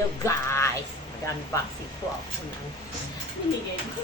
Hello guys! Mag-unboxing po ako ng binigay ko.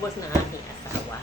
Boss ng aking asawa.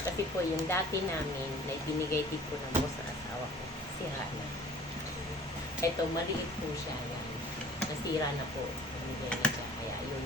Kasi po yung dati namin na binigay din po ng boss ng asawa ko. Sira na. Ito, maliit po siya. Yan. Nasira na po. Binigay na siya. Kaya yun,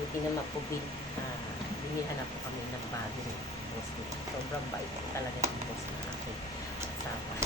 buti naman po binilhan na po kami ng bago ng boss niya. Sobrang bait talaga ng boss ng aking asawa.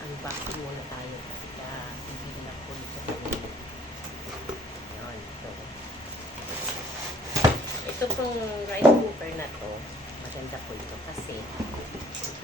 Unboxing muna tayo kasi bibili na po ito kami. Yan, ito. Ito pong rice cooker na to, maganda po ito kasi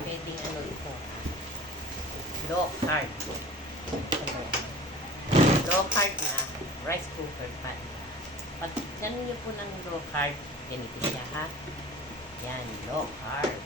pwedeng ano ito, low carb. Low carb na rice cooker pan. Pag ganun nyo po ng low carb, ganito siya ha. Yan, low carb.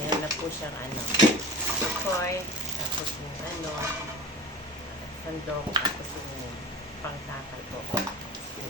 Meron na po siyang corn, tapos yung sandok, tapos yung pangtakal po.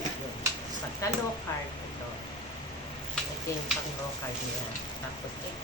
Yun. Pagka low carb, ito yung pang low carb niya. Tapos egg,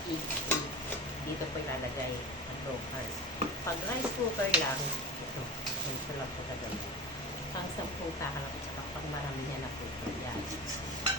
dito po ilalagay ang low carb. Pag rice cooker lang, ito lang po kagamin. Pang 10 takal at saka pang marami niya na po ito. Yan.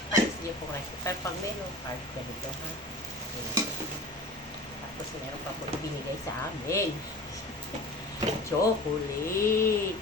Tapos niya po rice cooker. Pag may low carb, ganito ha. Tapos meron pa po ibinigay sa amin. Chocolate.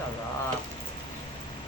Sarap.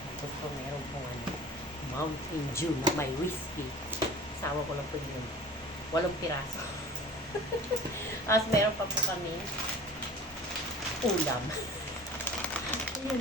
Tapos po meron pong Mountain Dew na may whiskey. Sawa ko lang po yun. 8 piraso. Tapos meron pa po kami ulam. Ayun.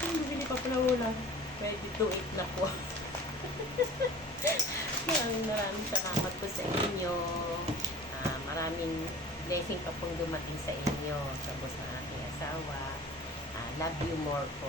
Bibili pa po na ulam. Ready to eat na po. Maraming salamat po sa inyo. Maraming blessing pa pong dumating sa inyo sa boss ng aking asawa. Love you more po.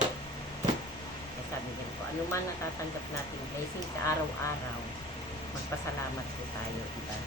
Sabi din po, ano man natatanggap natin blessing sa araw-araw, magpasalamat po tayo, diba?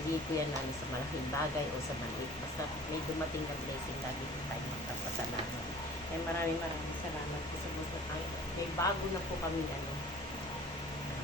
Hindi po yan sa malaking bagay o sa maliit. Basta may dumating na blessing, lagi po tayo magpasalamat. Kaya maraming salamat po sa boss ng aking. May bago na po kami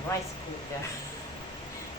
rice cooker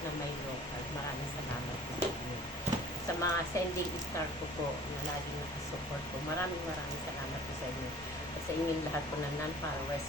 na may local. Maraming salamat po sa inyo. Sa mga sending star ko po na lagi nakasupport po, maraming salamat po sa inyo. Sa inyong lahat po na followers,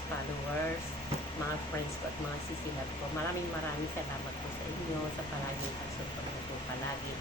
mga friends ko at mga sisilab ko. Maraming salamat po sa inyo sa palaging pagsupport po palagi.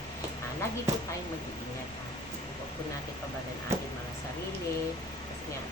Lagi po tayong mag-iingat. Huwag po natin pabalan ating mga sarili. Kasi nga,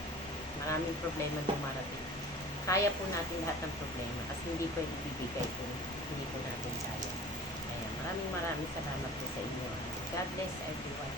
maraming problema dumarating. Kaya po natin lahat ng problema kasi hindi po ibibigay kung hindi po natin kaya. Kaya maraming salamat po sa inyo. God bless everyone.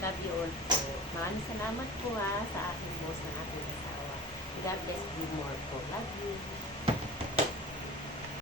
Love you all po. Maraming salamat po sa aking boss ng aking asawa. God bless you more po. Love you.